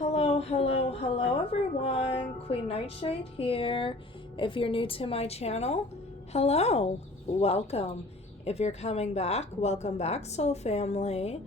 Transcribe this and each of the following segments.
Hello everyone. Queen Nightshade here. If you're new to my channel, hello, welcome. If you're coming back, welcome back, soul family.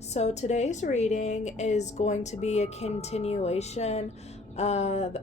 So today's reading is going to be a continuation of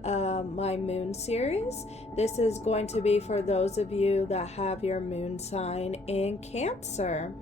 my moon series. This is going to be for those of you that have your moon sign in Cancer.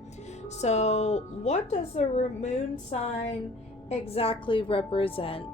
So what does the moon sign exactly represent?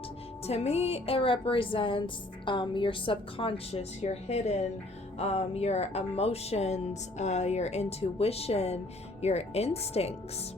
To me, it represents your subconscious, your hidden, your emotions, your intuition, your instincts.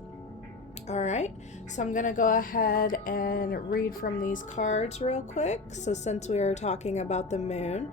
All right, so I'm gonna go ahead and read from these cards real quick. So since we are talking about the moon,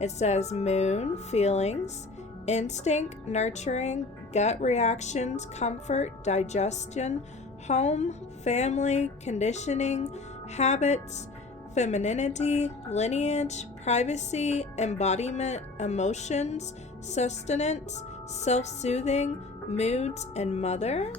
it says moon, feelings, instinct, nurturing, gut reactions, comfort, digestion, home, family, conditioning, habits, femininity, lineage, privacy, embodiment, emotions, sustenance, self-soothing, moods, and mother.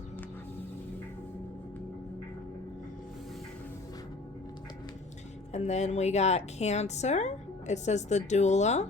And then we got Cancer. It says the doula,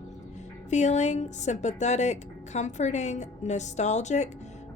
feeling, sympathetic, comforting, nostalgic,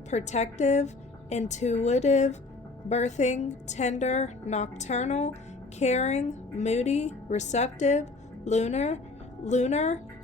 protective, intuitive, birthing, tender, nocturnal, caring, moody, receptive, lunar,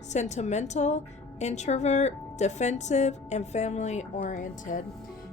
sentimental, introvert, defensive, and family oriented.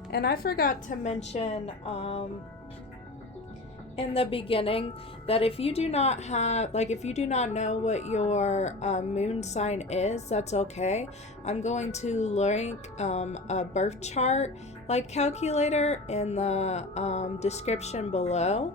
And I forgot to mention in the beginning that if you do not know what your moon sign is, that's okay. I'm going to link a birth chart calculator in the description below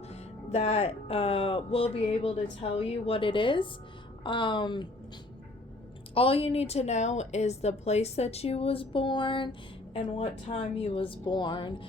that will be able to tell you what it is. All you need to know is the place that you was born and what time you was born.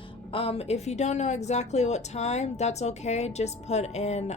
If you don't know exactly what time, that's okay. Just put in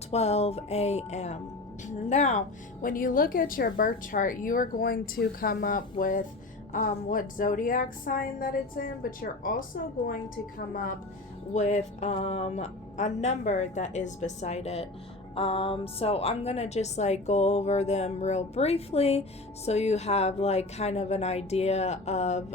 12 a.m. Now, when you look at your birth chart, you are going to come up with what zodiac sign that it's in, but you're also going to come up with a number that is beside it. So I'm gonna just go over them real briefly so you have kind of an idea of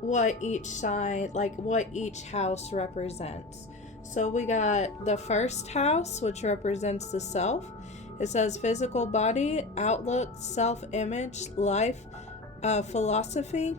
what each sign, what each house represents. So we got the first house, which represents the self. It says physical body, outlook, self-image, life, philosophy,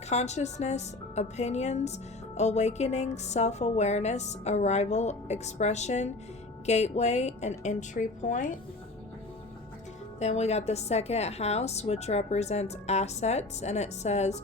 consciousness, opinions, awakening, self-awareness, arrival, expression, gateway, and entry point. Then we got the second house, which represents assets, and it says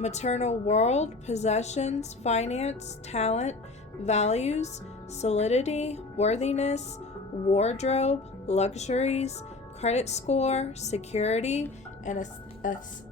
maternal world, possessions, finance, talent, values, solidity, worthiness, wardrobe, luxuries, credit score, security, and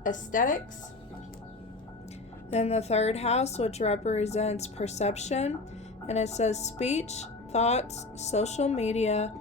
aesthetics. Then the third house, which represents perception, and it says speech, thoughts, social media,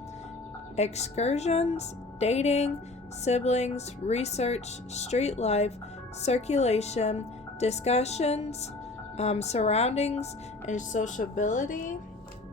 excursions, dating, siblings, research, street life, circulation, discussions, surroundings, and sociability.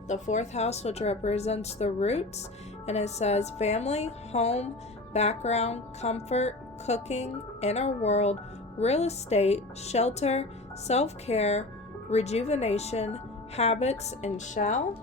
The fourth house, which represents the roots, and it says family, home, background, comfort, cooking, inner world, real estate, shelter, self-care, rejuvenation, habits, and shell.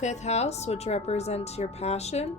Fifth house, which represents your passion,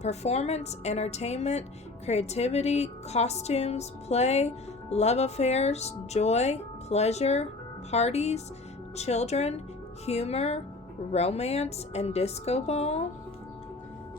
performance, entertainment, creativity, costumes, play, love affairs, joy, pleasure, parties, children, humor, romance, and disco ball.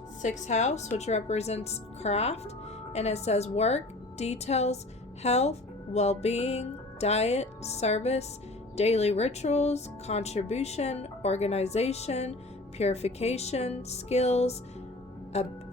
Sixth house, which represents craft, and it says work, details, health, well-being, diet, service, daily rituals, contribution, organization, purification, skills,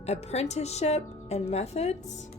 apprenticeship, and methods.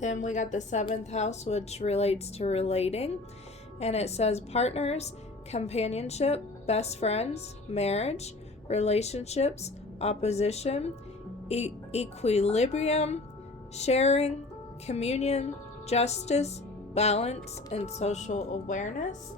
Then we got the seventh house, which relates to relating, and it says partners, companionship, best friends, marriage, relationships, opposition, equilibrium, sharing, communion, justice, balance, and social awareness.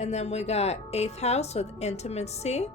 And then we got 8th house with intimacy.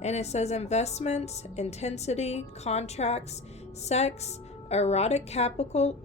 And it says investments, intensity, contracts, sex, erotic capital,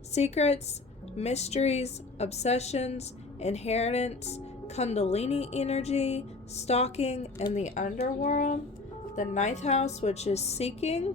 secrets, mysteries, obsessions, inheritance, kundalini energy, stalking, and the underworld. The 9th house, which is seeking.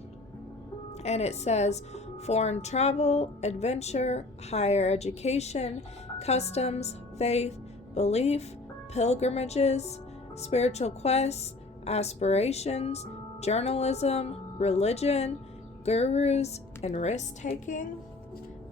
And it says foreign travel, adventure, higher education, customs, faith, belief, pilgrimages, spiritual quests, aspirations, journalism, religion, gurus, and risk-taking.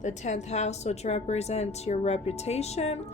The 10th house, which represents your reputation,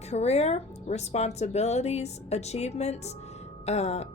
career, responsibilities, achievements,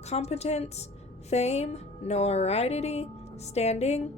competence, fame, notoriety, standing,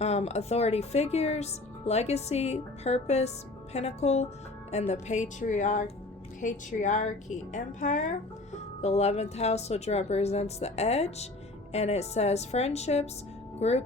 authority figures, legacy, purpose, pinnacle, and the patriarchy empire. The 11th house, which represents the edge, and it says friendships, group,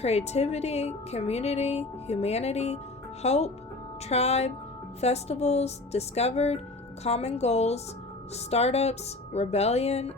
creativity, community, humanity, hope, tribe, festivals, discovered, common goals, startups, rebellion,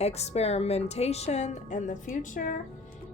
experimentation, and the future.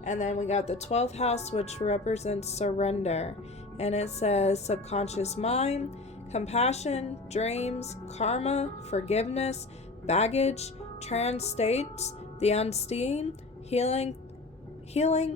And then we got the 12th house, which represents surrender, and it says subconscious mind, compassion, dreams, karma, forgiveness, baggage, trance states, the unseen, healing,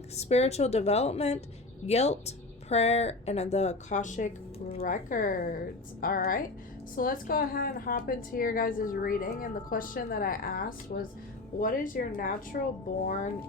spiritual development, guilt, prayer, and the Akashic records. All right, so let's go ahead and hop into your guys' reading. And the question that I asked was, what is your natural born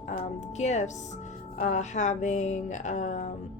gifts having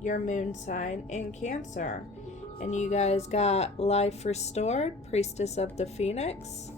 your moon sign in Cancer? And you guys got life restored, priestess of the phoenix,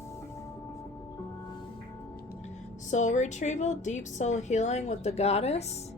soul retrieval, deep soul healing with the goddess,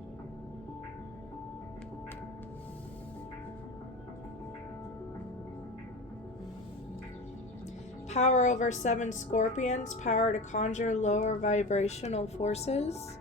power over 7 scorpions, power to conjure lower vibrational forces,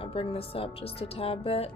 I'll bring this up just a tad bit,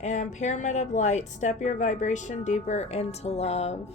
and pyramid of light, step your vibration deeper into love.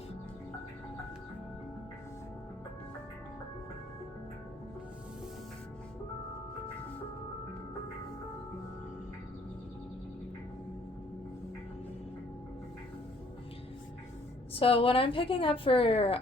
So what I'm picking up for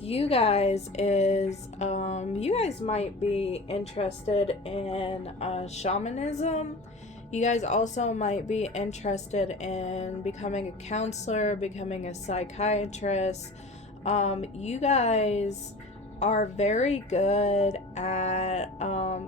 you guys is you guys might be interested in shamanism. You guys also might be interested in becoming a counselor, becoming a psychiatrist. You guys are very good at,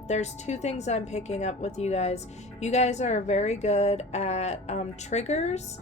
there's 2 things I'm picking up with you guys. You guys are very good at triggers.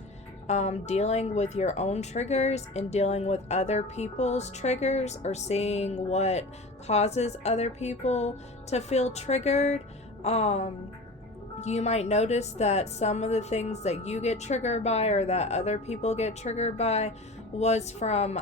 Dealing with your own triggers and dealing with other people's triggers, or seeing what causes other people to feel triggered. You might notice that some of the things that you get triggered by or that other people get triggered by was from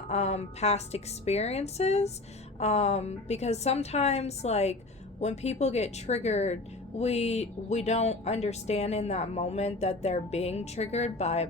past experiences, because sometimes, like, when people get triggered, we don't understand in that moment that they're being triggered by a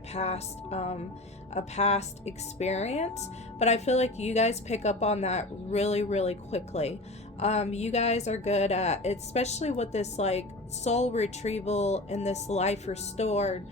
past experience. But I feel like you guys pick up on that really, really quickly. You guys are good at, especially with this like soul retrieval and this life restored,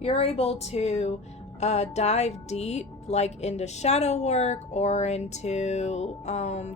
you're able to dive deep, like into shadow work or into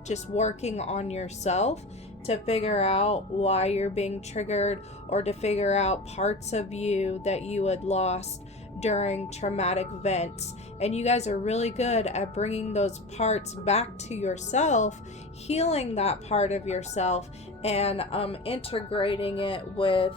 just working on yourself to figure out why you're being triggered, or to figure out parts of you that you had lost during traumatic events. And you guys are really good at bringing those parts back to yourself, healing that part of yourself, and integrating it with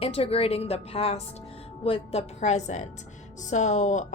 integrating the past with the present. So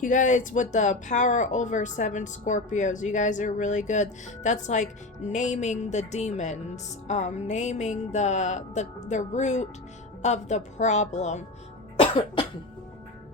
you guys, with the power over 7 Scorpios, you guys are really good. That's like naming the demons, naming the root of the problem.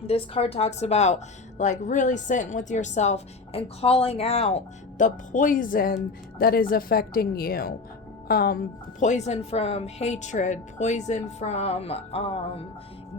This card talks about like really sitting with yourself and calling out the poison that is affecting you. Poison from hatred, poison from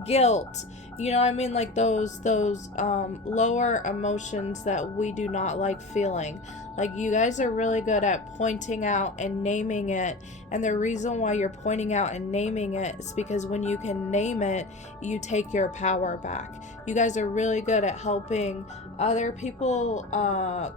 guilt, you know what I mean, like those lower emotions that we do not like feeling. Like, you guys are really good at pointing out and naming it, and the reason why you're pointing out and naming it is because when you can name it, you take your power back. You guys are really good at helping other people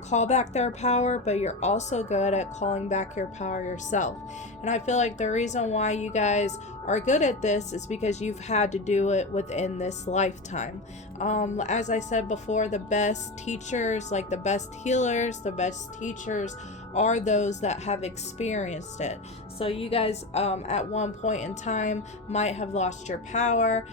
call back their power, but you're also good at calling back your power yourself. And I feel like the reason why you guys are good at this is because you've had to do it within this lifetime. As I said before, the best teachers, like the best healers, the best teachers are those that have experienced it. So you guys at one point in time might have lost your power,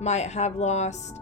might have lost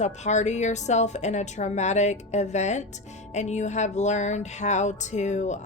a part of yourself in a traumatic event, and you have learned how to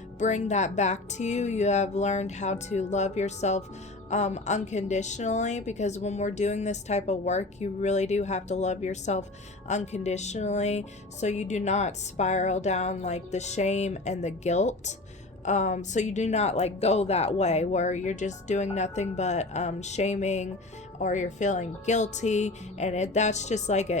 bring that back to you. You have learned how to love yourself unconditionally, because when we're doing this type of work, you really do have to love yourself unconditionally, so you do not spiral down like the shame and the guilt. So you do not like go that way where you're just doing nothing but shaming, or you're feeling guilty, and that's just like an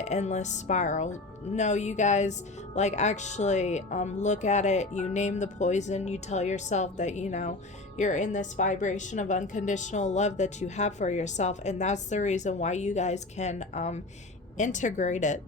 endless spiral. No, you guys like actually look at it, you name the poison, you tell yourself that, you know, you're in this vibration of unconditional love that you have for yourself, and that's the reason why you guys can integrate it.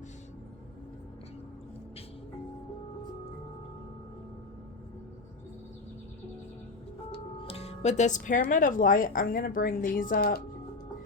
With this Pyramid of Light, I'm going to bring these up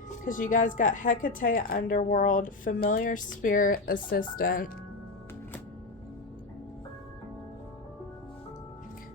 because you guys got Hecate Underworld, Familiar Spirit Assistant,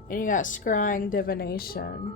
and you got Scrying Divination.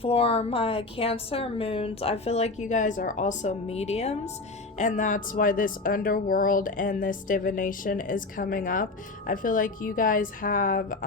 For my Cancer moons, I feel like you guys are also mediums, and that's why this underworld and this divination is coming up. I feel like you guys have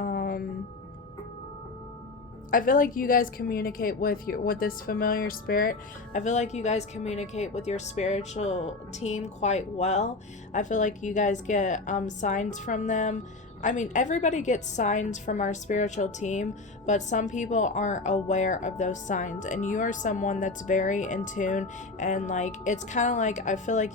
I feel like you guys communicate with this familiar spirit. I feel like you guys communicate with your spiritual team quite well. I feel like you guys get signs from them. I mean, everybody gets signs from our spiritual team, but some people aren't aware of those signs, and you are someone that's very in tune, and like it's kind of like, I feel like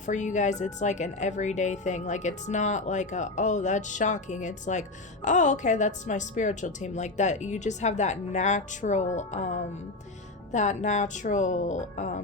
for you guys it's like an everyday thing. Like, it's not like oh, that's shocking. It's like, oh, okay, that's my spiritual team. Like that, you just have that natural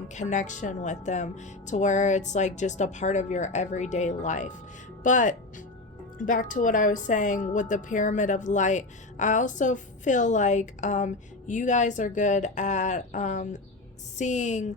connection with them, to where it's like just a part of your everyday life. But back to what I was saying with the Pyramid of Light, I also feel like you guys are good at seeing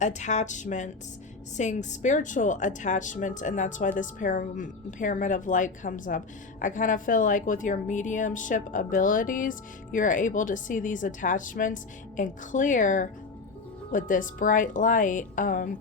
attachments, seeing spiritual attachments, and that's why this Pyramid of Light comes up. I kind of feel like with your mediumship abilities, you're able to see these attachments and clear, with this bright light,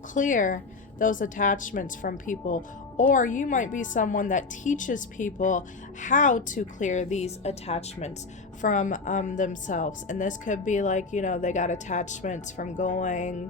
clear those attachments from people. Or you might be someone that teaches people how to clear these attachments from themselves. And this could be like, you know, they got attachments from going,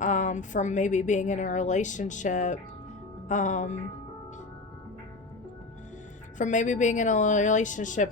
from maybe being in a relationship, and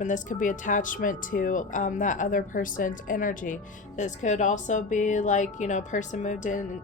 this could be attachment to that other person's energy. This could also be like, you know, a person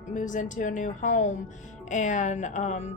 moves into a new home, and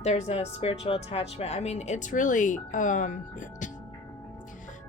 there's a spiritual attachment. I mean, it's really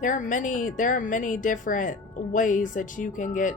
there are many different ways that you can get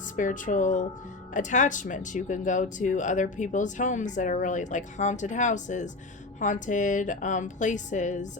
spiritual attachments. You can go to other people's homes that are really like haunted houses, haunted places,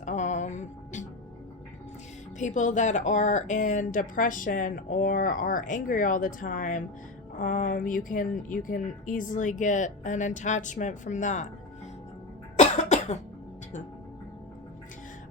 people that are in depression or are angry all the time. You can easily get an attachment from that.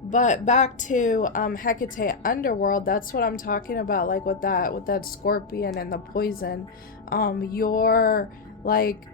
But back to Hecate Underworld, that's what I'm talking about, like with that scorpion and the poison. You're like,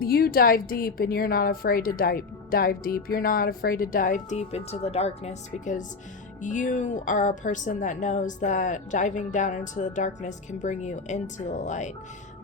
you dive deep, and you're not afraid to dive deep. You're not afraid to dive deep into the darkness, because you are a person that knows that diving down into the darkness can bring you into the light.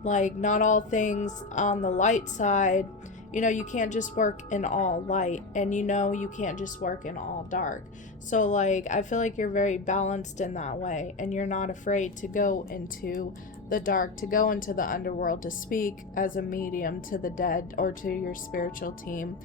Like, not all things on the light side, you can't just work in all light, and you can't just work in all dark. So, like, I feel like you're very balanced in that way, and you're not afraid to go into the dark, to go into the underworld, to speak as a medium to the dead or to your spiritual team,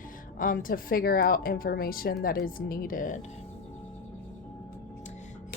to figure out information that is needed.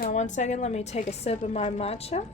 Now, 1 second, let me take a sip of my matcha.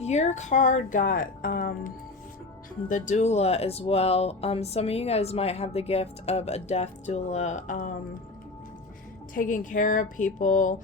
Your card got the doula as well. Some of you guys might have the gift of a death doula, taking care of people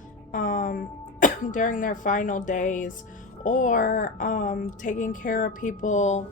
during their final days, or taking care of people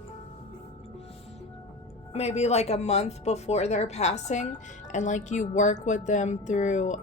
maybe like a month before their passing, and like you work with them through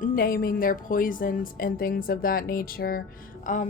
naming their poisons and things of that nature,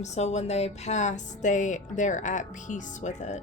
so when they pass, they're at peace with it.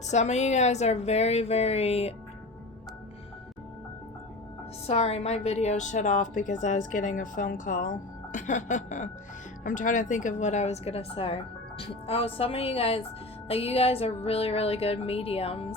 Some of you guys are very, very... Sorry, my video shut off because I was getting a phone call. I'm trying to think of what I was gonna say. Oh, some of you guys, like, you guys are really, really good mediums.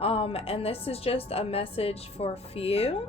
And this is just a message for a few.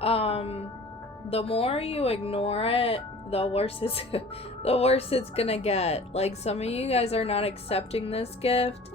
The more you ignore it, the worse it's gonna get. Like, some of you guys are not accepting this gift,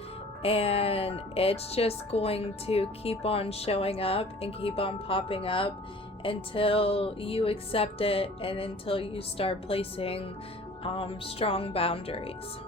and it's just going to keep on showing up and keep on popping up until you accept it and until you start placing strong boundaries.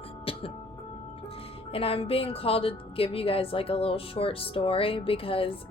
And I'm being called to give you guys like a little short story because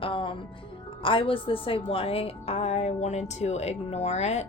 I was the same way. I wanted to ignore it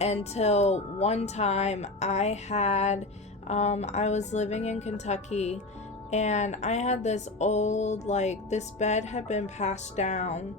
until one time I was living in Kentucky, and I had this old, like, this bed had been passed down,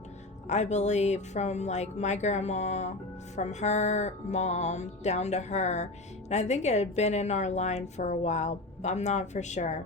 I believe, from like my grandma, from her mom down to her, and I think it had been in our line for a while. I'm not for sure.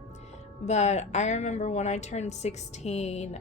But I remember when I turned 16,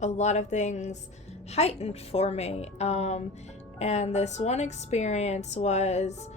a lot of things heightened for me. And this one experience was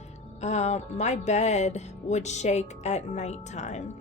my bed would shake at nighttime.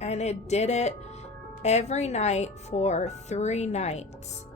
And it did it every night for 3 nights.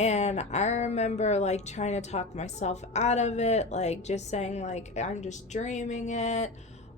And I remember like trying to talk myself out of it, like just saying like I'm just dreaming it,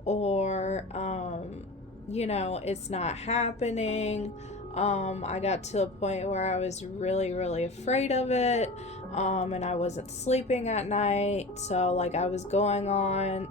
or it's not happening. I got to a point where I was really, really afraid of it, and I wasn't sleeping at night, so like I was going on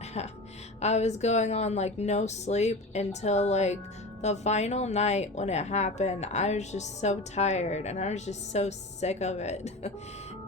like no sleep until like the final night when it happened. I was just so tired and I was just so sick of it.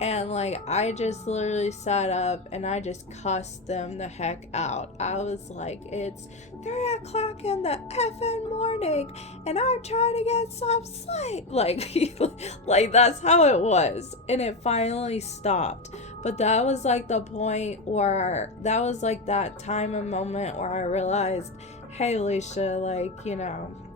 And like I just literally sat up and I just cussed them the heck out. I was like, it's 3 o'clock in the effing morning and I'm trying to get some sleep. Like that's how it was. And it finally stopped. But that was like the point where, that was like that time and moment where I realized, hey Alicia, like,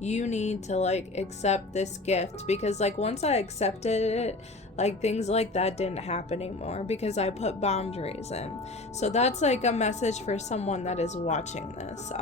you need to like accept this gift. Because like once I accepted it, like things like that didn't happen anymore because I put boundaries in. So that's like a message for someone that is watching this.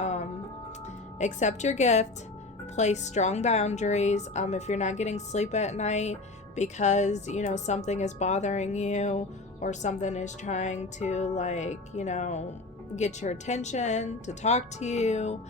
Accept your gift, place strong boundaries. If you're not getting sleep at night because, something is bothering you or something is trying to like, get your attention, to talk to you,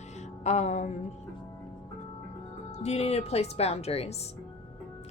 you need to place boundaries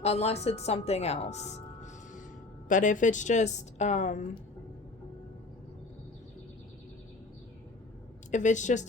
unless it's something else. But if it's just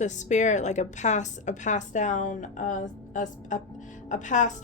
a spirit, like a past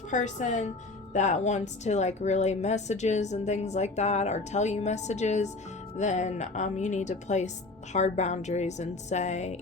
person that wants to like relay messages and things like that, or tell you messages, then you need to place hard boundaries and say,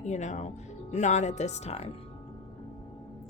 not at this time.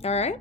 All right.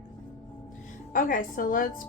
Okay, so let's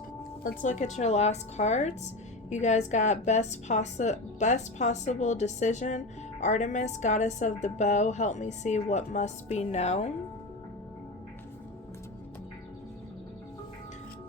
look at your last cards. You guys got best possible decision. Artemis, goddess of the bow, help me see what must be known.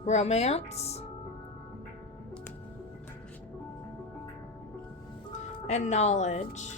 Romance. And knowledge.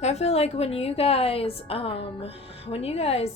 I feel like when you guys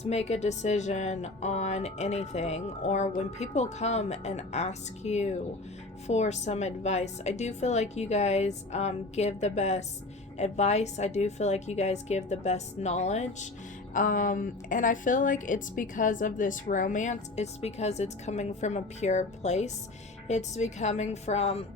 make a decision on anything, or when people come and ask you for some advice, I do feel like you guys give the best advice. I do feel like you guys give the best knowledge. And I feel like it's because of this romance. It's because it's coming from a pure place. It's coming from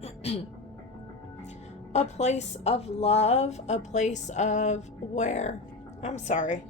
a place of love, a place of where, I'm sorry,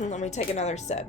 let me take another sip.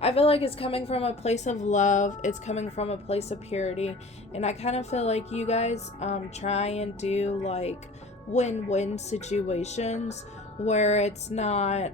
I feel like it's coming from a place of love. It's coming from a place of purity. And I kind of feel like you guys try and do like win-win situations where it's not,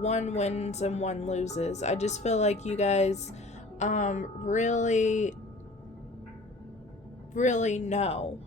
one wins and one loses. I just feel like you guys really, really know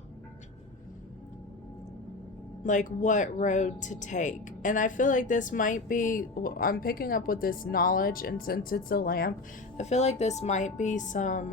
like what road to take. And I feel like this might be, I'm picking up with this knowledge, and since it's a lamp, I feel like this might be some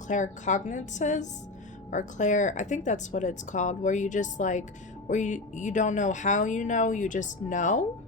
claircognizance, or I think that's what it's called, where you just like, where you don't know how you just know.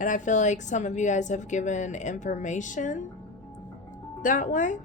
And I feel like some of you guys have given information that way.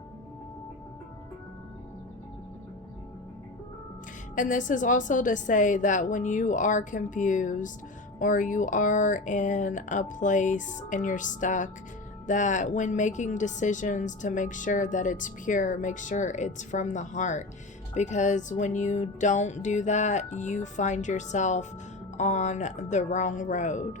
And this is also to say that when you are confused, or you are in a place and you're stuck, that when making decisions, to make sure that it's pure, make sure it's from the heart. Because when you don't do that, you find yourself on the wrong road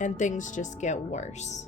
and things just get worse.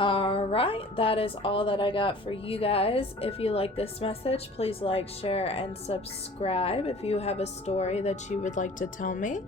Alright, that is all that I got for you guys. If you like this message, please like, share, and subscribe. If you have a story that you would like to tell me,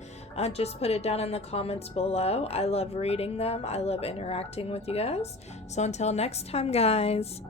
just put it down in the comments below. I love reading them. I love interacting with you guys. So until next time, guys,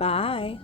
bye.